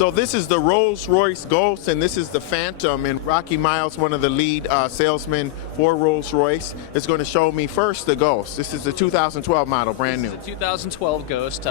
So this is the Rolls-Royce Ghost, and this is the Phantom. And Rocky Miles, one of the lead salesmen for Rolls-Royce, is going to show me first the Ghost. This is the 2012 model, brand new. This is the 2012 Ghost.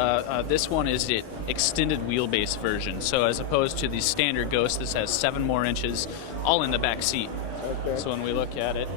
This one is the extended wheelbase version. So as opposed to the standard Ghost, this has 7 more inches, all in the back seat. Okay. So when we look at it,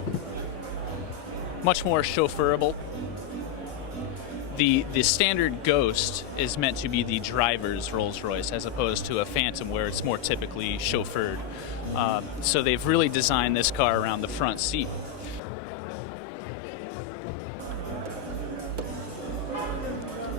much more chauffeurable. The standard Ghost is meant to be the driver's Rolls-Royce as opposed to a Phantom where it's more typically chauffeured. So they've really designed this car around the front seat.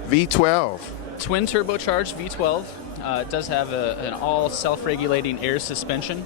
V12. Twin turbocharged V12. It does have an all self-regulating air suspension,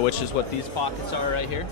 which is what these pockets are right here.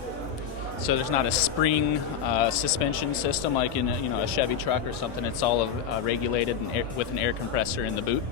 So there's not a spring suspension system like in a Chevy truck or something. It's all regulated and with an air compressor in the boot.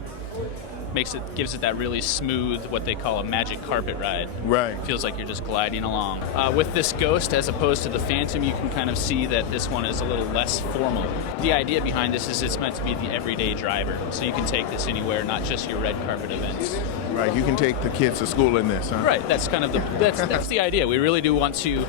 Gives it that really smooth, what they call a magic carpet ride. Right. Feels like you're just gliding along. With this Ghost, as opposed to the Phantom, you can kind of see that this one is a little less formal. The idea behind this is it's meant to be the everyday driver, so you can take this anywhere, not just your red carpet events. Right. You can take the kids to school in this, huh? Right. That's kind of that's the idea. We really do want to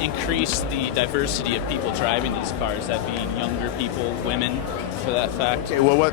increase the diversity of people driving these cars, that being younger people, women, for that fact. Okay, well,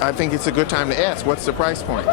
I think it's a good time to ask, what's the price point?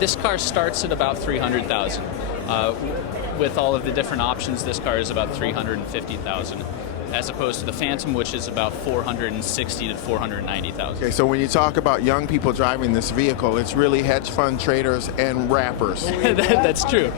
This car starts at about $300,000. With all of the different options, this car is about $350,000, as opposed to the Phantom, which is about $460,000 to $490,000. Okay, so when you talk about young people driving this vehicle, it's really hedge fund traders and rappers. That's true.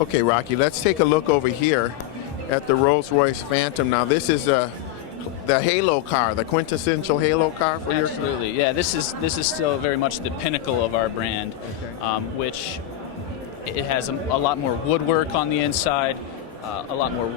Okay, Rocky, let's take a look over here at the Rolls-Royce Phantom. Now, this is the halo car, the quintessential halo car for your car? Absolutely, yeah. This is still very much the pinnacle of our brand, which it has a lot more woodwork on the inside, a lot more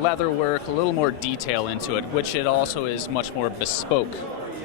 leather work, a little more detail into it, which it also is much more bespoke.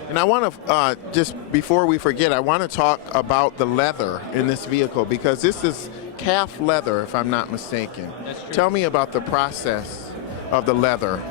And I want to, just before we forget, I want to talk about the leather in this vehicle, because this is calf leather, if I'm not mistaken. That's true. Tell me about the process of the leather.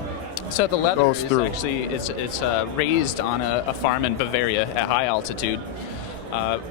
So the leather goes is through. actually it's raised on a farm in Bavaria at high altitude.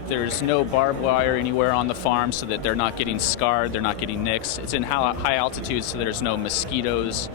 There's no barbed wire anywhere on the farm, so that they're not getting scarred, they're not getting nicks. It's in high altitude, so there's no mosquitoes,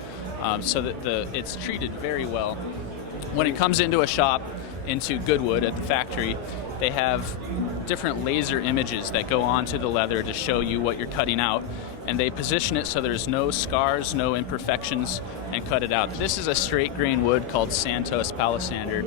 so that it's treated very well. When it comes into a shop, into Goodwood at the factory, they have different laser images that go onto the leather to show you what you're cutting out, and they position it so there's no scars, no imperfections, and cut it out. This is a straight grain wood called Santos palisander,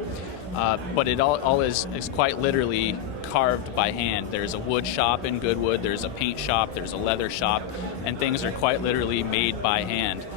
but it all is quite literally carved by hand. There's a wood shop in Goodwood, there's a paint shop, there's a leather shop, and things are quite literally made by hand.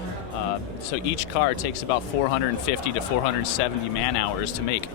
So each car takes about 450 to 470 man-hours to make.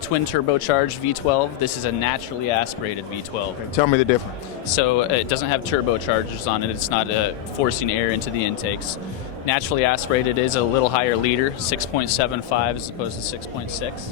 Twin turbocharged V12. This is a naturally aspirated V12. Okay, tell me the difference. So it doesn't have turbochargers on it. It's not forcing air into the intakes. Naturally aspirated is a little higher liter, 6.75 as opposed to 6.6.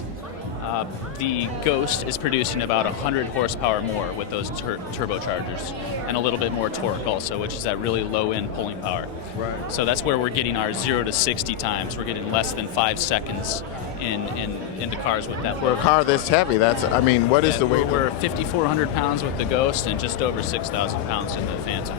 The Ghost is producing about 100 horsepower more with those turbochargers, and a little bit more torque also, which is that really low-end pulling power. Right. So that's where we're getting our 0 to 60 times. We're getting less than 5 seconds in the cars with that. For a car this heavy, what is the weight? We're 5,400 pounds with the Ghost and just over 6,000 pounds in the Phantom.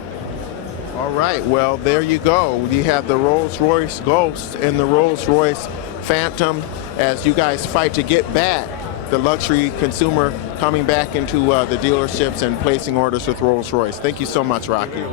All right, well, there you go. You have the Rolls-Royce Ghost and the Rolls-Royce Phantom as you guys fight to get back the luxury consumer coming back into the dealerships and placing orders with Rolls-Royce. Thank you so much, Rocky.